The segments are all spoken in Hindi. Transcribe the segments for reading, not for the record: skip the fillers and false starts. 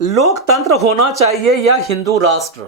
लोकतंत्र होना चाहिए या हिंदू राष्ट्र?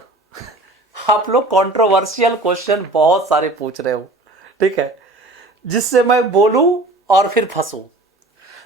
आप लोग कंट्रोवर्शियल क्वेश्चन बहुत सारे पूछ रहे हो, ठीक है, जिससे मैं बोलूं और फिर फंसूं।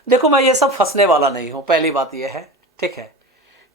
देखो, मैं ये सब फंसने वाला नहीं हूं, पहली बात ये है, ठीक है,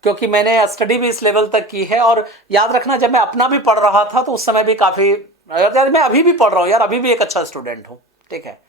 क्योंकि मैंने स्टडी भी इस लेवल तक की है। और याद रखना, जब मैं अपना भी पढ़ रहा था तो उस समय भी काफ़ी, यार मैं अभी भी पढ़ रहा हूँ यार, अभी भी एक अच्छा स्टूडेंट हूँ, ठीक है,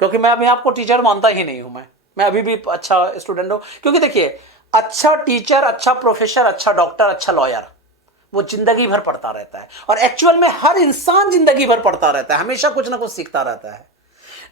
क्योंकि मैं अपने आप को टीचर मानता ही नहीं हूँ। मैं अभी भी अच्छा स्टूडेंट हूँ, क्योंकि देखिए, अच्छा टीचर, अच्छा प्रोफेसर, अच्छा डॉक्टर, अच्छा लॉयर, वो जिंदगी भर पढ़ता रहता है। और एक्चुअल में हर इंसान जिंदगी भर पढ़ता रहता है, हमेशा कुछ ना कुछ सीखता रहता है।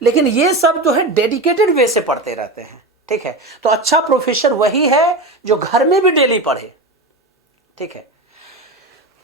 लेकिन ये सब जो है डेडिकेटेड वे से पढ़ते रहते हैं, ठीक है। तो अच्छा प्रोफेसर वही है जो घर में भी डेली पढ़े, ठीक है।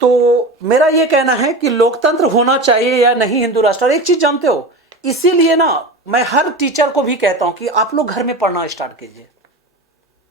तो मेरा ये कहना है कि लोकतंत्र होना चाहिए या नहीं हिंदू राष्ट्र। और एक चीज जानते हो, इसीलिए ना मैं हर टीचर को भी कहता हूं कि आप लोग घर में पढ़ना स्टार्ट कीजिए,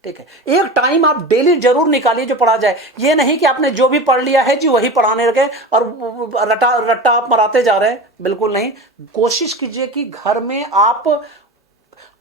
ठीक है। एक टाइम आप डेली जरूर निकालिए जो पढ़ा जाए। ये नहीं कि आपने जो भी पढ़ लिया है जी वही पढ़ाने लगे और रट्टा रट्टा आप मराते जा रहे हैं, बिल्कुल नहीं। कोशिश कीजिए कि घर में आप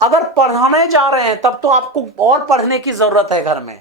अगर पढ़ाने जा रहे हैं तब तो आपको और पढ़ने की जरूरत है घर में,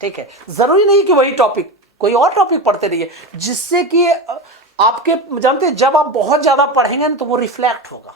ठीक है। जरूरी नहीं कि वही टॉपिक, कोई और टॉपिक पढ़ते रहिए, जिससे कि आपके, जानते हैं, जब आप बहुत ज्यादा पढ़ेंगे ना तो वो रिफ्लेक्ट होगा,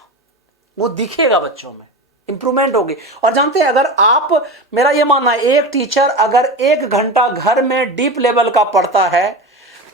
वो दिखेगा बच्चों में, इंप्रूवमेंट होगी। और जानते हैं, अगर आप, मेरा ये मानना है, एक टीचर अगर 1 घंटा घर में डीप लेवल का पढ़ता है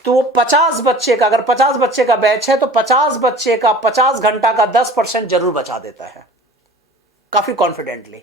तो वो 50 बच्चे का, अगर 50 बच्चे का बैच है तो 50 बच्चे का 50 घंटा का 10% जरूर बचा देता है, काफी कॉन्फिडेंटली,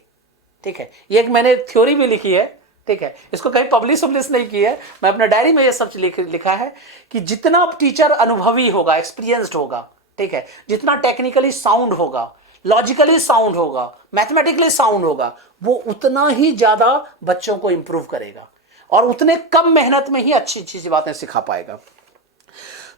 ठीक है। ये एक मैंने थ्योरी भी लिखी है, ठीक है, इसको कहीं पब्लिश नहीं की है, मैं अपने डायरी में ये सब लिखा है कि जितना टीचर अनुभवी होगा, एक्सपीरियंस्ड होगा, ठीक है, जितना टेक्निकली साउंड होगा, लॉजिकली साउंड होगा, मैथमेटिकली साउंड होगा, वो उतना ही ज्यादा बच्चों को इंप्रूव करेगा और उतने कम मेहनत में ही अच्छी अच्छी बातें सिखा पाएगा।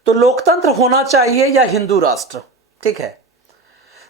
तो लोकतंत्र होना चाहिए या हिंदू राष्ट्र, ठीक है।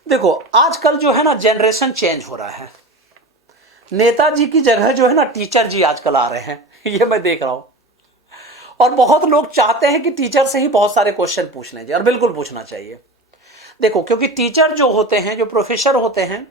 देखो, आजकल जो है ना जनरेशन चेंज हो रहा है, नेताजी की जगह जो है ना टीचर जी आजकल आ रहे हैं ये मैं देख रहा हूं। और बहुत लोग चाहते हैं कि टीचर से ही बहुत सारे क्वेश्चन पूछ लें, और बिल्कुल पूछना चाहिए। देखो, क्योंकि टीचर जो होते हैं, जो प्रोफेसर होते हैं,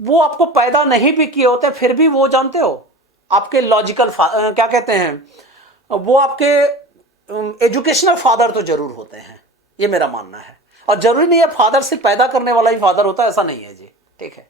वो आपको पैदा नहीं भी किए होते, फिर भी वो, जानते हो, आपके लॉजिकल क्या कहते हैं, वो आपके एजुकेशनल फादर तो जरूर होते हैं, ये मेरा मानना है। और जरूरी नहीं है फादर से पैदा करने वाला ही फादर होता है, ऐसा नहीं है जी, ठीक है।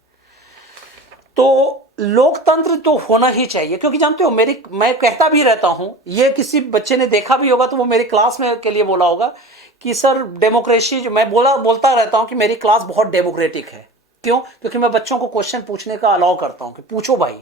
तो लोकतंत्र तो होना ही चाहिए, क्योंकि जानते हो, मैं कहता भी रहता हूं, ये किसी बच्चे ने देखा भी होगा तो वो मेरी क्लास में के लिए बोला होगा कि सर डेमोक्रेसी, जो मैं बोलता रहता हूं कि मेरी क्लास बहुत डेमोक्रेटिक है। क्यों? क्योंकि मैं बच्चों को क्वेश्चन पूछने का अलाउ करता हूं कि पूछो भाई।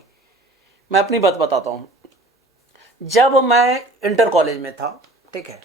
मैं अपनी बात बताता हूं, जब मैं इंटर कॉलेज में था, ठीक है,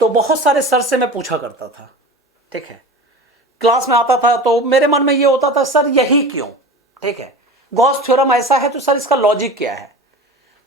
तो बहुत सारे सर से मैं पूछा करता था, ठीक है, क्लास में आता था तो मेरे मन में ये होता था, सर यही क्यों, ठीक है, गॉस थ्योरम ऐसा है तो सर इसका लॉजिक क्या है।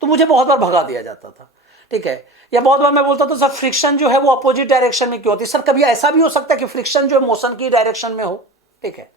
तो मुझे बहुत बार भगा दिया जाता था, ठीक है। या बहुत बार मैं बोलता था, सर फ्रिक्शन जो है वो अपोजिट डायरेक्शन में क्यों होती है। सर कभी ऐसा भी हो सकता है कि फ्रिक्शन जो है मोशन की डायरेक्शन में हो, ठीक है।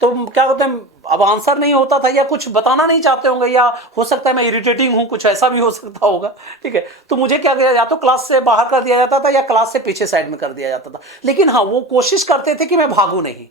तो क्या होता है, अब आंसर नहीं होता था, या कुछ बताना नहीं चाहते होंगे, या हो सकता है मैं इरिटेटिंग हूं, कुछ ऐसा भी हो सकता होगा, ठीक है। तो मुझे क्या किया, या तो क्लास से बाहर कर दिया जाता था या क्लास से पीछे साइड में कर दिया जाता था। लेकिन हाँ, वो कोशिश करते थे कि मैं भागूं नहीं।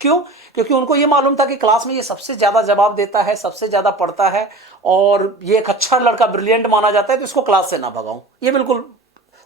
क्यों? क्योंकि उनको ये मालूम था कि क्लास में ये सबसे ज्यादा जवाब देता है, सबसे ज्यादा पढ़ता है, और ये एक अच्छा लड़का, ब्रिलियंट माना जाता है, तो इसको क्लास से ना भगाऊं। ये बिल्कुल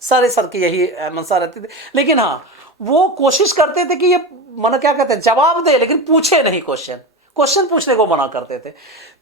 सारे सर की यही मनसा रहती थी। लेकिन हाँ, वो कोशिश करते थे कि ये, मन क्या कहते हैं, जवाब दे लेकिन पूछे नहीं, क्वेश्चन पूछने को मना करते थे।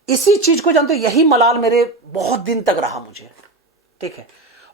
इसी चीज को जानते हो, यही मलाल मेरे बहुत दिन तक रहा मुझे, ठीक है।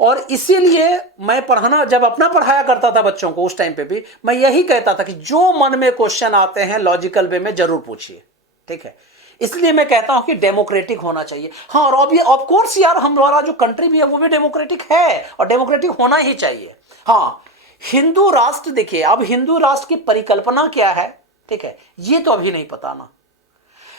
और इसीलिए मैं पढ़ाना, जब अपना पढ़ाया करता था बच्चों को, उस टाइम पे भी मैं यही कहता था कि जो मन में क्वेश्चन आते हैं लॉजिकल वे में जरूर पूछिए, ठीक है। इसलिए मैं कहता हूं कि डेमोक्रेटिक होना चाहिए। हाँ, और अब ये ऑफ कोर्स यार, हमारा जो कंट्री भी है वो भी डेमोक्रेटिक है, और डेमोक्रेटिक होना ही चाहिए। हाँ, हिंदू राष्ट्र, देखिए, अब हिंदू राष्ट्र की परिकल्पना क्या है, ठीक है, ये तो अभी नहीं पता ना।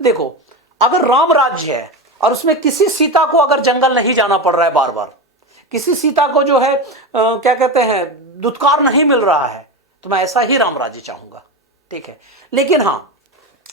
देखो, अगर राम राज्य है और उसमें किसी सीता को अगर जंगल नहीं जाना पड़ रहा है बार बार, किसी सीता को जो है क्या कहते हैं, दुत्कार नहीं मिल रहा है, तो मैं ऐसा ही राम राज्य चाहूंगा, ठीक है। लेकिन हाँ,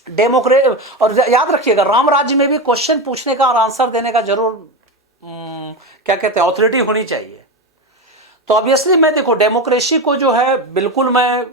डेमोक्रेट, और याद रखिएगा, राम राज्य में भी क्वेश्चन पूछने का और आंसर देने का जरूर क्या कहते हैं, ऑथोरिटी होनी चाहिए। तो ऑब्वियसली मैं, देखो, डेमोक्रेसी को जो है बिल्कुल मैं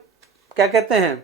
क्या कहते हैं,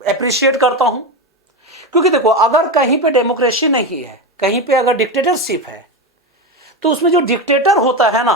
अप्रिशिएट करता हूं। क्योंकि देखो, अगर कहीं पे डेमोक्रेसी नहीं है, कहीं पे अगर डिक्टेटरशिप है तो उसमें जो डिक्टेटर होता है ना,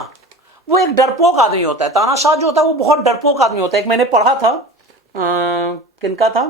वो एक डरपोक आदमी होता है। तानाशाह जो होता है वो बहुत डरपोक आदमी होता है। एक मैंने पढ़ा था, किनका था,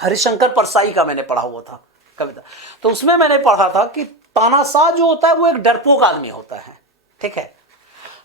हरिशंकर परसाई का मैंने पढ़ा हुआ था कविता। तो उसमें मैंने पढ़ा था कि तानाशाह जो होता है वो एक डरपोक आदमी होता है, ठीक है।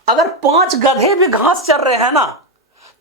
अगर 5 गधे भी घास चर रहे हैं ना,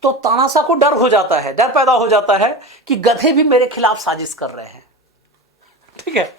तो तानाशाह को डर हो जाता है, डर पैदा हो जाता है कि गधे भी मेरे खिलाफ साजिश कर रहे हैं, ठीक है।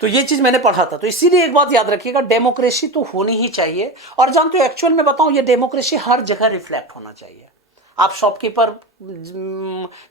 तो ये चीज मैंने पढ़ा था। तो इसीलिए एक बात याद रखिएगा, डेमोक्रेसी तो होनी ही चाहिए। और जानते हो एक्चुअल में बताऊं, ये डेमोक्रेसी हर जगह रिफ्लेक्ट होना चाहिए। आप शॉपकीपर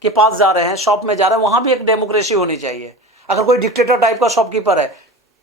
के पास जा रहे हैं, शॉप में जा रहे हैं, वहां भी एक डेमोक्रेसी होनी चाहिए। अगर कोई डिक्टेटर टाइप का शॉपकीपर है,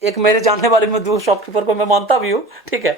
एक मेरे जानने वाले में 2 शॉपकीपर को मैं मानता भी हूँ, ठीक है,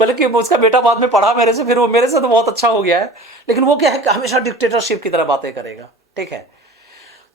बल्कि उसका बेटा बाद में पढ़ा मेरे से, फिर वो मेरे से तो बहुत अच्छा हो गया है, लेकिन वो क्या है कि हमेशा डिक्टेटरशिप की तरह बातें करेगा, ठीक है।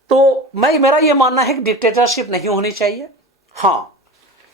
तो मेरा ये मानना है कि डिक्टेटरशिप नहीं होनी चाहिए। हाँ,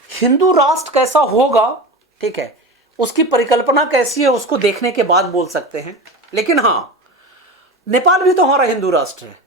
हिंदू राष्ट्र कैसा होगा, ठीक है, उसकी परिकल्पना कैसी है उसको देखने के बाद बोल सकते हैं। लेकिन हाँ, नेपाल भी तो हमारा हिंदू राष्ट्र है,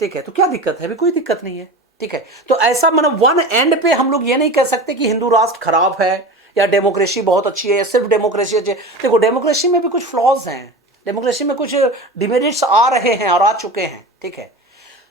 ठीक है, तो क्या दिक्कत है? अभी कोई दिक्कत नहीं है, ठीक है। तो ऐसा मतलब वन एंड पे हम लोग ये नहीं कह सकते कि हिंदू राष्ट्र खराब है या डेमोक्रेसी बहुत अच्छी है या सिर्फ डेमोक्रेसी अच्छी है। देखो, डेमोक्रेसी में भी कुछ फ्लॉज हैं, डेमोक्रेसी में कुछ डिमेरिट्स आ रहे हैं और आ चुके हैं, ठीक है।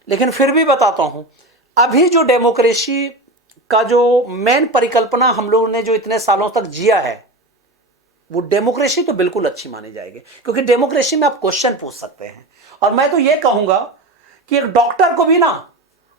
लेकिन फिर भी बताता हूं, अभी जो डेमोक्रेसी का जो मेन परिकल्पना हम लोगों ने जो इतने सालों तक जिया है, वो डेमोक्रेसी तो बिल्कुल अच्छी मानी जाएगी, क्योंकि डेमोक्रेसी में आप क्वेश्चन पूछ सकते हैं। और मैं तो ये कहूंगा कि एक डॉक्टर को भी ना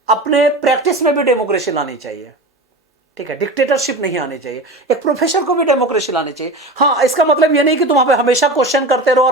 अपने प्रैक्टिस में भी डेमोक्रेसी लानी चाहिए, ठीक है, डिक्टेटरशिप नहीं आनी चाहिए। एक प्रोफेसर को भी डेमोक्रेसी लानी चाहिए। हाँ, इसका मतलब ये नहीं कि तुम हमेशा क्वेश्चन करते रहो और